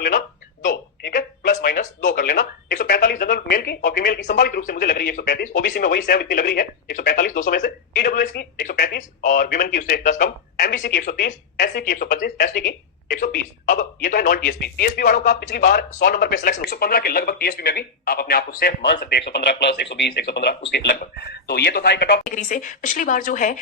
कर लेना 2, ठीक है, प्लस माइनस 2 कर लेना। 145 जनरल मेल की और फीमेल की संभावित रूप से मुझे लग रही है 135, ओबीसी में वही सेम इतनी लग रही है 145 200 में से, ईडब्ल्यूएस की 135 और विमेन की उससे 10 कम, एमबीसी की 130, एससी की 125, एसटी की 120। अब ये तो है नॉन टीएसपी। टीएसपी वालों का पिछली बार 100 नंबर पे सिलेक्शन 115 के लगभग, टीएसपी में भी आप अपने आप को सेफ मान सकते हैं 115 प्लस 120 115 उसके लगभग। तो ये तो था कट ऑफ डिग्री से पिछली बार जो है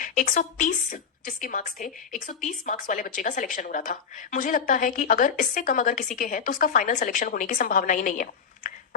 130 जिसके मार्क्स थे 130 मार्क्स वाले बच्चे का सिलेक्शन हो रहा था। मुझे लगता है कि अगर इससे कम अगर किसी के हैं तो उसका फाइनल सिलेक्शन होने की संभावना ही नहीं है।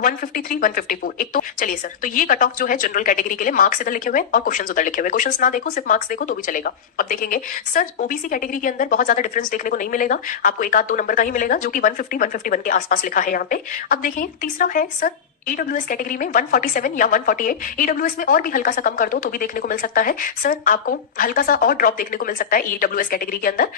153 154 एक तो चलिए सर, तो ये कट ऑफ जो है जनरल कैटेगरी के लिए मार्क्स इधर लिखे हुए और क्वेश्चंस उधर लिखे हुए। क्वेश्चंस ना देखो, सिर्फ मार्क्स देखो तो भी चलेगा। अब देखेंगे सर ओबीसी कैटेगरी के अंदर बहुत ज्यादा डिफरेंस देखने को नहीं मिलेगा, आपको एक आध 2 नंबर का ही मिलेगा जो कि 150 151 के आसपास लिखा है यहाँ पे। अब देखें तीसरा है सर ईडब्ल्यूएस कैटेगरी में 147 या 148, ईडब्ल्यूएस में और भी हल्का सा कम कर दो तो भी देखने को मिल सकता है सर, आपको हल्का सा और ड्रॉप देखने को मिल सकता है ईडब्ल्यूएस कैटेगरी के अंदर।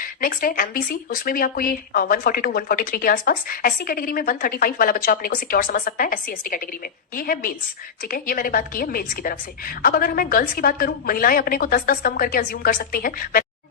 नेक्स्ट है एमबीसी, उसमें भी आपको ये 142 143 के आसपास। एससी कैटेगरी में 135 वाला बच्चा अपने को सिक्योर समझ सकता है एससी एसटी कैटेगरी में। ये है मेल्स, ठीक है, ये मैंने बात की है मेल्स की तरफ से। अब अगर मैं गर्ल्स की बात करूं, महिलाएं अपने को 10-10 कम करके अज्यूम कर सकती हैं।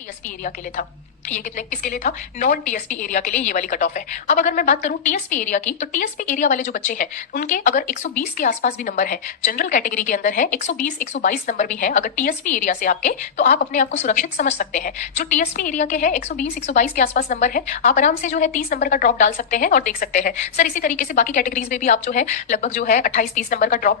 टीएसपी एरिया के लिए था ये, कितने किसके लिए था, नॉन टीएसपी एरिया के लिए ये वाली कट ऑफ है। अब अगर मैं बात करूं टीएसपी एरिया की, तो टीएसपी एरिया वाले जो बच्चे हैं उनके अगर 120 के आसपास भी नंबर है, जनरल कैटेगरी के अंदर है 120 122 नंबर भी है अगर टीएसपी एरिया से आपके, तो आप अपने आप को सुरक्षित समझ सकते हैं। जो टीएसपी एरिया के है 120 122 के आसपास नंबर है, आप आराम से जो है 30 नंबर का ड्रॉप डाल सकते हैं और देख सकते हैं सर। इसी तरीके से बाकी कैटेगरीज में भी आप जो है लगभग जो है 28-30 नंबर का ड्रॉप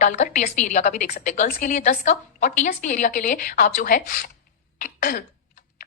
डालकर टीएसपी एरिया का भी देख सकते हैं। गर्ल्स के लिए 10 का और टीएसपी एरिया के लिए आप जो है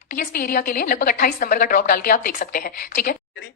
टीएसपी एरिया के लिए लगभग 28 नंबर का ड्रॉप डाल के आप देख सकते हैं, ठीक है। यदि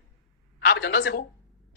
आप जनरल से हो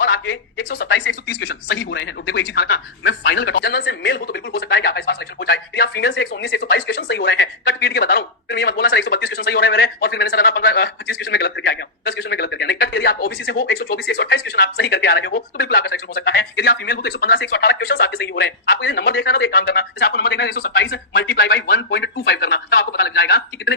और आपके 127 से 130 क्वेश्चन सही हो रहे हैं, तो देखो एक चीज ध्यान रखना, मैं फाइनल कट ऑफ जनरल से मेल हो तो बिल्कुल हो सकता है कि आपका इस बार सिलेक्शन हो जाए। यदि आप फीमेल से 119 से 122 क्वेश्चन सही हो रहे हैं, कट पीट के बता रहा हूं, फिर ये मत बोलना सर 132 क्वेश्चन सही हो रहे हैं मेरे और फिर मैंने सर ना 25 क्वेश्चन में गलत करके आ गया, 10 क्वेश्चन में गलत करके। नहीं, कट यदि आप ओबीसी से हो 124 से 128 क्वेश्चन आप सही करके आ रहे हो तो बिल्कुल आपका सिलेक्शन हो सकता है। यदि आप फीमेल हो तो 115 से 118 क्वेश्चन आपके सही हो रहे हैं। आपको ये नंबर देखना है तो एक काम करना, जैसे आपको नंबर देखना है 127 मल्टीप्लाई बाय 1.25 करना, तो आपको पता लग जाएगा कि कितने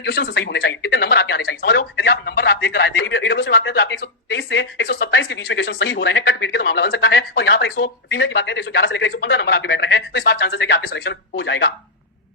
क्वेश्चन सही होने चाहिए, कितने नंबर आपके आने चाहिए, समझ रहे हो। यदि आप नंबर आप देखकर आए ईडब्ल्यूएस में बात करें तो आपके 123 से 127 के बीच में क्वेश्चन सही हो रहे हैं, कट पीट के तो मामला बन सकता है। और यहाँ पर फीमेल की बात करें तो 111 से लेकर 115 नंबर आपके बैठ रहे हैं, तो इस बार चांसेस है कि आपके सिलेक्शन हो जाएगा।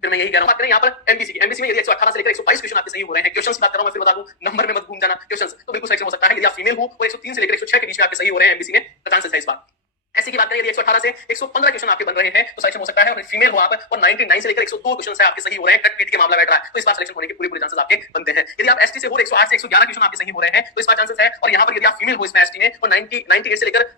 फिर मैं यही कह रहा हूं, बात करें यहाँ पर एमबीसी की, एमबीसी में यदि 118 से लेकर 122 क्वेश्चन आपके सही हो रहे हैं, क्वेश्चंस की बात कर रहा हूं मैं, फिर बता दूं नंबर में मत घूम जाना, क्वेश्चंस तो बिल्कुल सिलेक्शन हो सकता है। यदि आप फीमेल हो और 103 से लेकर 106 के बीच में आपके सही हो रहे हैं एमबीसी में, तो चांसेस है इस बार। एससी की बात करें यदि 118 से 115 क्वेश्चन आपके बन रहे हैं तो सिलेक्शन हो सकता है। और फीमेल हो आप और 99 से लेकर 102 क्वेश्चन से आपके सही हो रहे हैं, कट पीट के मामला बैठ रहा है, तो इस बार सिलेक्शन होने के पूरे चांसेस आपके बनते हैं। यदि आप एसटी से हो 108 से 111 क्वेश्चन आपके सही हो रहे हैं तो इस बार चांसेस है। और यहाँ पर यदि आप फीमेल हो इसमें एसटी में और 98 से लेकर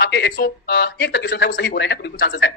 आपके 101 तक क्वेश्चन है वो सही हो रहे हैं, तो बिल्कुल चांसेस है।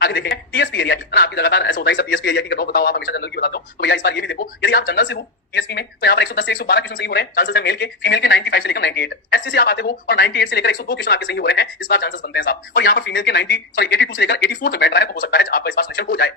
आगे देखेंगे टीएसपी एरिया की, ना आपकी लगातार ऐसा होता है सब टीएसपी एरिया की कट ऑफ बताओ, आप हमेशा जनरल की बताते हो, तो भैया इस बार ये भी देखो, यदि आप जनरल से हो टीएसपी में तो यहाँ पर 110 से 112 क्वेश्चन सही हो रहे हैं, चांसेस है मेल के, फीमेल के 95 से लेकर 98। एससी से आप आते हो और 98 से लेकर 102 क्वेश्चन आपके सही हो रहे हैं, इस बार चांसेस बनते हैं साहब। और यहाँ पर फीमेल के 82 से लेकर 84 तक बैठ रहा है, तो हो सकता है आपका इस बार सिलेक्शन हो जाए।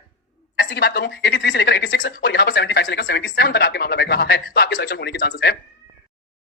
एससी की बात करूं 83 से लेकर 86 और यहाँ पर 75 से लेकर 77 तक आपके मामला बैठ रहा है, तो आपके सिलेक्शन होने के चांसेस है।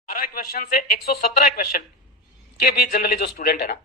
12 क्वेश्चन से 117 क्वेश्चन के बीच जनरली जो स्टूडेंट है ना,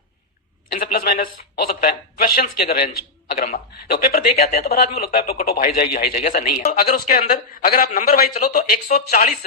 इनसे प्लस माइनस हो सकता है क्वेश्चंस की अगर रेंज अगर हम तो पेपर दे के आते हैं तो हर आदमी को लगता है तो कट ऑफ हाई जाएगी, ऐसा नहीं है। तो अगर उसके अंदर अगर आप नंबर वाइज चलो तो 140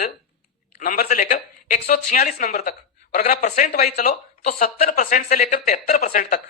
नंबर से लेकर 146 नंबर तक, और अगर आप परसेंट वाइज चलो तो 70% से लेकर 73% तक,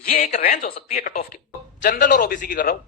ये एक रेंज हो सकती है कट ऑफ की। जनरल और ओबीसी की कर रहा हूं,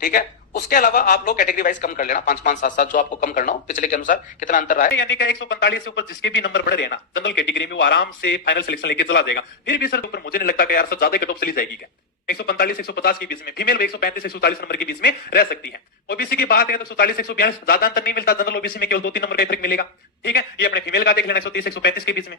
ठीक है। उसके अलावा आप लोग कैटेगरी वाइज कम कर लेना, 5-5 7-7 जो आपको कम करना हो पिछले के अनुसार कितना अंतर रहा है। यानी कि 145 से ऊपर जिसके भी नंबर बढ़ रहे हैं ना जनरल कैटेगरी में, वो आराम से फाइनल सिलेक्शन लेके चला जाएगा। फिर भी सर ऊपर मुझे नहीं लगता कि यार सर ज्यादा कट ऑफ चली जाएगी क्या। 145 150 के बीच में फीमेल 135 से 140 नंबर के बीच में रह सकती है। ओबीसी की बात है तो 140 142 ज्यादा अंतर नहीं मिलता, जनरल ओबीसी में केवल 2-3 नंबर का फर्क मिलेगा, ठीक है। ये अपने फीमेल का देख लेना 130 135 के बीच में।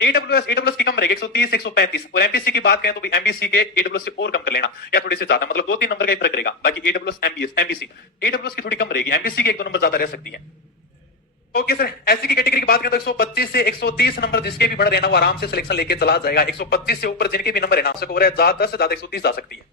ईडब्ल्यूएस की कम रहेगी 130 135, और एमपीसी की बात करें तो एमपीसी के ईडब्ल्यूएस से और कम कर लेना या थोड़ी से ज्यादा, मतलब 2-3 नंबर का फर्क रहेगा। बाकी ईडब्ल्यूएस एमपीसी ईडब्ल्यूएस की थोड़ी कम रहेगी, एमपीसी के 1-2 नंबर ज्यादा रह सकती है। ओके सर, एससी की कैटेगरी की बात करें तो 125 से 130 नंबर जिसके भी बढ़ रहे हैं ना वो आराम से सिलेक्शन लेके चला जाएगा। 125 से ऊपर जिनके भी नंबर है ना उससे ओवर ज्यादा से ज्यादा 130 जा सकती है।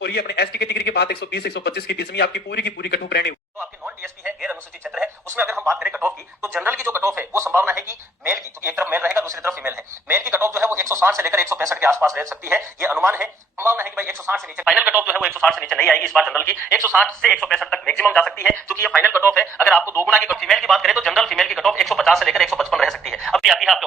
और ये अपने एसटी कैटेगरी की बात 120 125 के बीच में आपकी पूरी की पूरी कट ऑफ रहनी। तो आपकी नॉन टीएसपी है, गैर अनुसूचित क्षेत्र है, उसमें अगर हम बात करें कट ऑफ की तो जनरल की जो कट ऑफ है वो संभावना है कि मेल की, क्योंकि एक तरफ मेल रहेगा दूसरी तरफ फीमेल है, मेल की कट ऑफ जो है वो 160 से लेकर 165 के आसपास रह सकती है, ये अनुमान है। संभावना है कि भाई 160 से नीचे फाइनल कट ऑफ जो है वो 160 से नीचे नहीं आएगी इस बार जनरल की, 160 से 165 तक मैक्सिमम जा सकती है, क्योंकि ये फाइनल कट ऑफ है। अगर आपको 2 गुना की फीमेल की बात करें तो जनरल फीमेल की कट ऑफ 150 से लेकर 155 रह सकती है। अब आती है आपके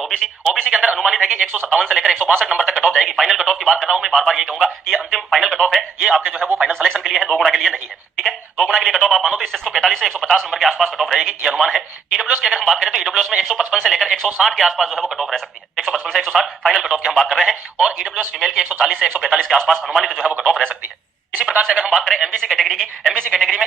ओबीसी, ओबीसी के अंदर अनुमानित है कि 157 से लेकर 162 नंबर तक कट ऑफ जाएगी। फाइनल कट ऑफ की बात कर रहा हूं मैं, बार-बार ये कहूंगा कि ये अंतिम फाइनल कट ऑफ है, ये आपके जो है वो फाइनल सिलेक्शन के लिए है, 2 गुना के लिए नहीं है, ठीक है। 2 गुना के लिए कट ऑफ आप मानो तो इससे 145 से 150 नंबर के आसपास कट ऑफ रहेगी, ये अनुमान है। ईडब्ल्यूएस की अगर हम बात करें तो ईडब्ल्यूएस में 155 से लेकर 160 के आसपास जो है वो कट ऑफ रह सकती है, 155 से 160 फाइनल कट ऑफ की हम बात कर रहे हैं और ईडब्ल्यूएस फीमेल की 140 से 145 के आसपास अनुमानित जो है वो कट ऑफ रह सकती है। इसी प्रकार से अगर हम बात करें एमबीसी कैटेगरी की, एमबीसी कैटेगरी में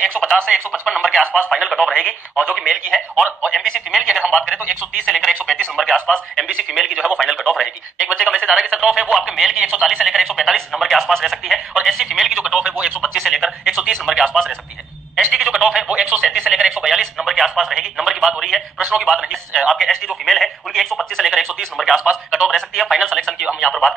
150 से 155 नंबर के आसपास फाइनल कट ऑफ रहेगी और जो कि मेल की है, और एमबीसी फीमेल की अगर हम बात करें तो 130 से लेकर 135 नंबर के आसपास एमबीसी फीमेल की जो है वो फाइनल कट ऑफ रहेगी। एक बच्चे का मैसेज आ रहा है कि सर कट ऑफ है वो आपके मेल की 140 से लेकर 145 नंबर के आसपास रह सकती है और एससी फीमेल की जो कट ऑफ है वो 125 से लेकर 130 नंबर के आसपास रह सकती है। एसटी की जो कट ऑफ है वो 137 से लेकर 142 नंबर के आसपास रहेगी। नंबर की बात हो रही है, प्रश्नों की बात नहीं। आपके एसटी जो फीमेल है उनकी 125 से लेकर 130 नंबर के आसपास कट ऑफ रह सकती है। फाइनल सिलेक्शन की हम यहाँ पर बात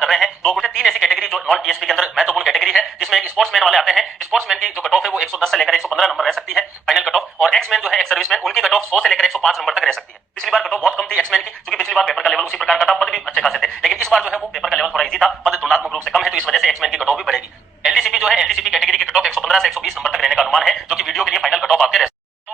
कर रहे हैं। 2 गुणे 3 ऐसी कैटेगरी जो नॉन टीएसपी के अंदर महत्वपूर्ण कैटेगरी है, जिसमें एक स्पोर्ट्समैन वाले आते हैं। स्पोर्ट्समैन की जो कट ऑफ है वो 110 से लेकर 115 नंबर रह सकती है फाइनल कट ऑफ, और एक्समैन जो है एक्स सर्विसमैन, उनकी कट ऑफ 100 से लेकर 105 नंबर तक रह सकती है। पिछली बार कट ऑफ बहुत कम थी एक्समैन की, क्योंकि पिछली बार पेपर का लेवल उसी प्रकार का था, पद भी अच्छे खासे थे, लेकिन इस बार जो है वो पेपर का लेवल थोड़ा इजी था, पद तुलनात्मक रूप से कम है, तो इस वजह से एक्समैन की कट ऑफ भी बढ़ेगी। एलडीसीपी जो है, एलडीसीपी कैटेगरी की कट ऑफ 115 से 120 नंबर तक रहने का अनुमान है, जो कि वीडियो के लिए फाइनल कट ऑफ आपके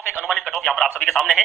एक अनुमानित कट ऑफ यहाँ पर आप सभी के सामने है।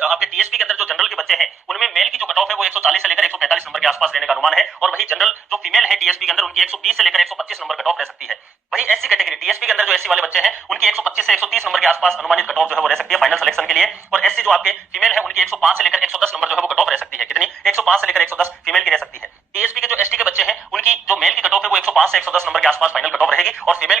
आपके टीएसपी के अंदर जो जनरल के बच्चे हैं उनमें मेल की जो कट ऑफ है वो 140 से लेकर 145 नंबर के आसपास रहने का अनुमान है, और वही जनरल जो फीमेल है टीएसपी के अंदर उनकी 120 से लेकर 125 नंबर कट ऑफ रह सकती है। वही एससी कैटेगरी टीएसपी के अंदर जो एससी वाले बच्चे हैं उनकी 125 से 130 नंबर के आसपास अनुमानित कट ऑफ जो है वो रह सकती है फाइनल सिलेक्शन के लिए, और एससी जो आपके फीमेल है उनकी 105 से लेकर 110 नंबर जो है वो कट ऑफ रह सकती है। कितनी? 105 से लेकर 110 फीमेल की रह सकती है। टीएसपी के जो एसटी के बच्चे हैं उनकी जो मेल की कट ऑफ है वो 105 से 110 नंबर के आसपास फाइनल कट ऑफ रहेगी, और फीमेल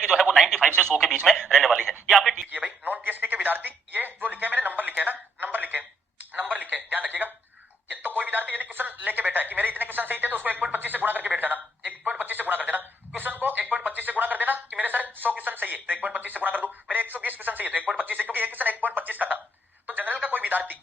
की जो है वो 95 से 100 के बीच में रहने वाली है। ये आपके ठीक है भाई। नॉन टीएसपी के विद्यार्थी ये जो लिखे मेरे नंबर लिखे है ना, नंबर लिखे ध्यान रखिएगा। तो कोई विद्यार्थी यदि क्वेश्चन लेके बैठा है कि मेरे इतने क्वेश्चन सही थे तो उसको 1.25 से गुणा करके बैठ जाना, 1.25 से गुणा कर देना, क्वेश्चन को 1.25 से गुणा कर देना कि मेरे सर 100 क्वेश्चन सही है तो 1.25 से गुणा कर दूं, मेरे 120 क्वेश्चन सही है तो 1.25 से, क्योंकि एक क्वेश्चन 1.25 का था। तो जनरल का कोई विद्यार्थी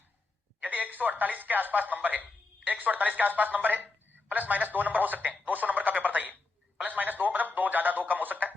यदि 148 के आसपास नंबर है, 148 के आसपास नंबर है, प्लस माइनस 2 नंबर हो सकते हैं, 200 नंबर का पेपर था ये, प्लस माइनस 2 मतलब 2 ज्यादा 2 कम हो सकता है।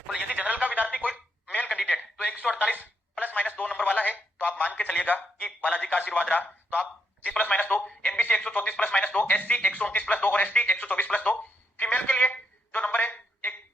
तो यदि जनरल का विद्यार्थी कोई मेल कैंडिडेट तो 148 प्लस माइनस 2 नंबर वाला है तो आप मान के चलिएगा कि बालाजी का आशीर्वाद रहा, तो आप G plus minus 2, MBC 134 plus minus 2, SC 129 plus 2 और एसटी 124 प्लस 2। फीमेल के लिए जो नंबर है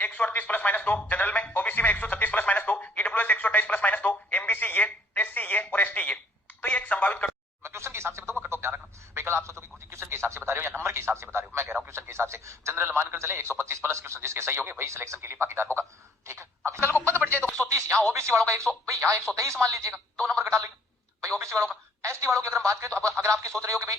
138 प्लस माइनस 2 जनरल में, ओबीसी में 136 plus minus 2, EWS 128 plus minus 2, MBC ये, एससी ये और एसटी ये। तो ये एक संभावित कट, मैं क्वेश्चन के हिसाब से बताऊंगा, कट ऑफ ध्यान रखना भाई। कल आप सोचोगे गुरुजी क्वेश्चन के हिसाब से बता रहे हो या नंबर के हिसाब से बता रहे हो, मैं कह रहा हूं क्वेश्चन के हिसाब से। जनरल मानकर चले 125 प्लस क्वेश्चन जिसके सही होंगे वही सिलेक्शन के लिए भागीदार होगा, ठीक है। अब कल को पद बढ़ जाए तो 130, यहाँ ओबीसी वालों का 100 भाई, यहाँ 123 मान लीजिएगा, 2 नंबर घटा लेंगे भाई ओबीसी वालों का। एसटी वालों की अगर हम बात करें तो अब अगर आपकी सोच रहे हो कि भाई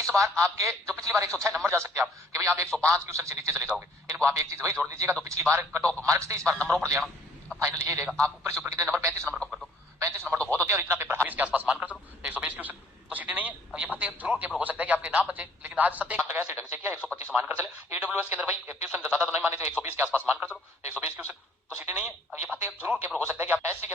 इस बार आपके जो पिछली बार 106 नंबर जा सकते हैं आप, कि भाई आप 105 क्वेश्चन से नीचे चले जाओगे, इनको आप एक चीज वही जोड़ दीजिएगा, तो पिछली बार कट ऑफ मार्क्स थे, इस बार नंबरों पर ले आना। अब फाइनल ये रहेगा, आप ऊपर से ऊपर कितने नंबर, 35 नंबर कम कर दो, 35 नंबर तो बहुत होते हैं, और इतना पेपर 20 के आसपास मान कर चलो 120 क्वेश्चन तो सीटें नहीं है। ये बातें जरूर केवल हो सकता है कि आपके नाम बचे, लेकिन आज सत्य लगा सीट से किया 125 मान कर चले। ईडब्ल्यूएस के अंदर भाई क्वेश्चन ज्यादा तो नहीं माने, तो 120 के आसपास मान कर चलो 120 क्वेश्चन तो सीटें नहीं है। ये बातें जरूर केवल हो सकता है कि आप एससी की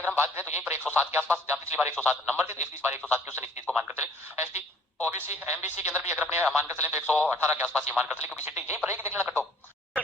अगर हम बात करें तो यहीं पर 107 के आसपास, जहां पिछली बार 107 नंबर थे तो इस बार 107 क्वेश्चन इस चीज को मानकर चले। एसटी ओबीसी एमबीसी के अंदर भी अगर अपने मानकर चले तो 118 के आसपास ये मानकर चले, क्योंकि सीटें यहीं पर रहेगी। देख लेना कट ऑफ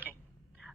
की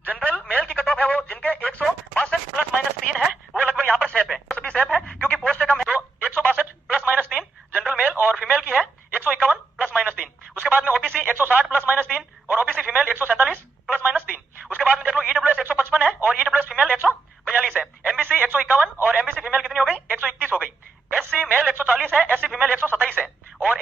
जनरल मेल की कट ऑफ है वो जिनके 162 प्लस माइनस 3 है वो लगभग यहाँ पर सेफ है, सभी सेफ है क्योंकि पोस्ट कम है। तो 162 प्लस माइनस 3 जनरल मेल और फीमेल की है 151 प्लस माइनस 3। उसके बाद में ओबीसी 160 प्लस माइनस 3 और ओबीसी फीमेल 147 प्लस माइनस 3। उसके बाद में देख लो ईडब्ल्यूएस 155 है और ईडब्ल्यूएस फीमेल 142 है। एमबीसी 151 और एमबीसी फीमेल कितनी हो गई? 131 हो गई। एससी मेल 140 है, एससी फीमेल 127 है और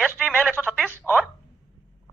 एसटी मेल 136 और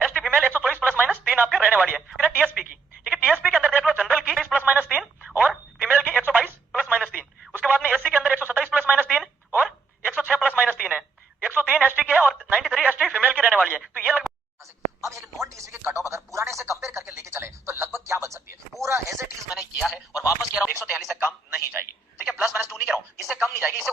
एसटी फीमेल 124 प्लस माइनस 3 आपके रहने वाली है। फिर टीएसपी की, ठीक है, टीएसपी के अंदर देख लो जनरल की 20 प्लस माइनस 3 और फीमेल की 122 प्लस माइनस 3। उसके बाद में एससी के अंदर 127 प्लस माइनस 3 और 106 प्लस माइनस 3 है। 103 एसटी की है और 93 एसटी फीमेल की रहने वाली है। तो ये अब एक नॉन टीएसपी के कट ऑफ अगर पुराने से कंपेयर करके लेके चले तो लगभग क्या बन सकती है? पूरा एज इट इज मैंने किया है और वापस कह रहा हूं 143 से कम नहीं जाएगी, ठीक है। प्लस माइनस 2 नहीं कह रहा हूं, इससे कम नहीं जाएगी, इससे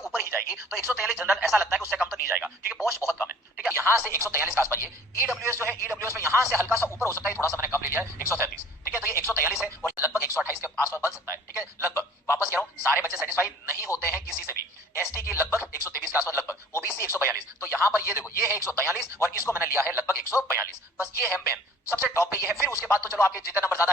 ऊपर ही जाएगी। तो 143 जनरल ऐसा लगता है कि उससे कम तो नहीं जाएगा क्योंकि पोस्ट बहुत कम है, ठीक है। यहां से 143 के आसपास ये ईडब्ल्यूएस जो है, ईडब्ल्यूएस में यहां से हल्का सा ऊपर हो सकता है, थोड़ा सा मैंने कम ले लिया है 133, ठीक है। तो ये 143 है और लगभग 128 के आसपास बन सकता है, ठीक है, लगभग। वापस कह रहा हूं सारे बच्चे सेटिस्फाई नहीं होते हैं किसी से भी। एसटी की लगभग 123 के आसपास लगभग, ओबीसी 142। तो यहां पर ये देखो ये है 143 और इसको मैंने लिया है लगभग 142, बस ये है मेन सबसे टॉप पे ये है। फिर उसके बाद तो चलो आपके जितने नंबर ज्यादा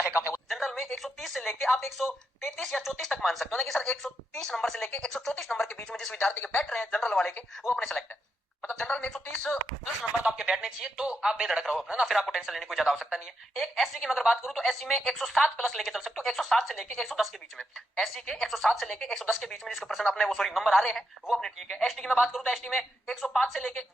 है कम है वो जनरल में 130 से लेके आप 133 या 34 तक मान सकते हो ना कि सर 130 नंबर से लेके 134 नंबर के बीच में जिस विद्यार्थी के बैठ रहे हैं जनरल वाले के, वो अपने सेलेक्ट है। मतलब जनरल में 130 प्लस नंबर तो आपके बैठने चाहिए, तो आप बेधड़क रहो अपना ना, फिर आपको टेंशन लेने की कोई ज्यादा आवश्यकता नहीं है। एक एससी की मैं अगर बात करूं तो एससी में 107 प्लस लेके चल सकते हो, 107 से लेके 110 के बीच में। एससी के 107 से लेके 110 के बीच में जिसके परसेंट अपने वो सॉरी नंबर आ रहे हैं वो अपने ठीक है। एसटी की मैं बात करूं तो एसटी में 105 से लेके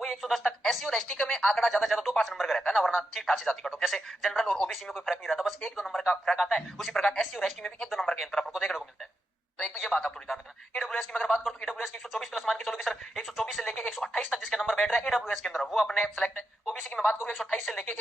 वही 110 तक। एससी और एसटी का में आंकड़ा ज्यादा 2-5 नंबर का रहता है ना, वरना ठीक ठाक से जाती कट ऑफ। जैसे जनरल और ओबीसी में कोई फर्क नहीं रहता, बस 1-2 नंबर का फर्क आता है। उसी प्रकार एससी और एसटी में भी 1-2 नंबर के अंतर आपको देखने को मिलता है। तो एक तो ये बात आप थोड़ी ध्यान रखना। ईडब्ल्यूएस की मैं अगर बात करूं तो ईडब्ल्यूएस की 124 प्लस मान के चलो कि सर 124 से लेके 128 तक जिसके नंबर बैठ रहा है ईडब्ल्यूएस के अंदर वो अपने सेलेक्ट है। ओबीसी की मैं बात करूं 128 से लेके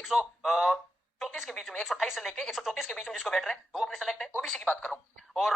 134 के बीच में, 128 से लेके 134 के बीच में जिसको बैठ रहे हैं वो अपने सेलेक्ट है। ओबीसी की बात कर रहा हूं। और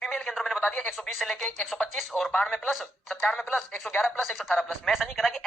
फीमेल के अंदर मैंने बता दिया 120 से लेके 125 और 92 प्लस, 97 प्लस, 111 प्लस, 118 प्लस। मैं ऐसा नहीं करा कि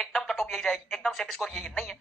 एकदम कट ऑफ यही जाएगी, एकदम सेफ स्कोर यही नहीं है।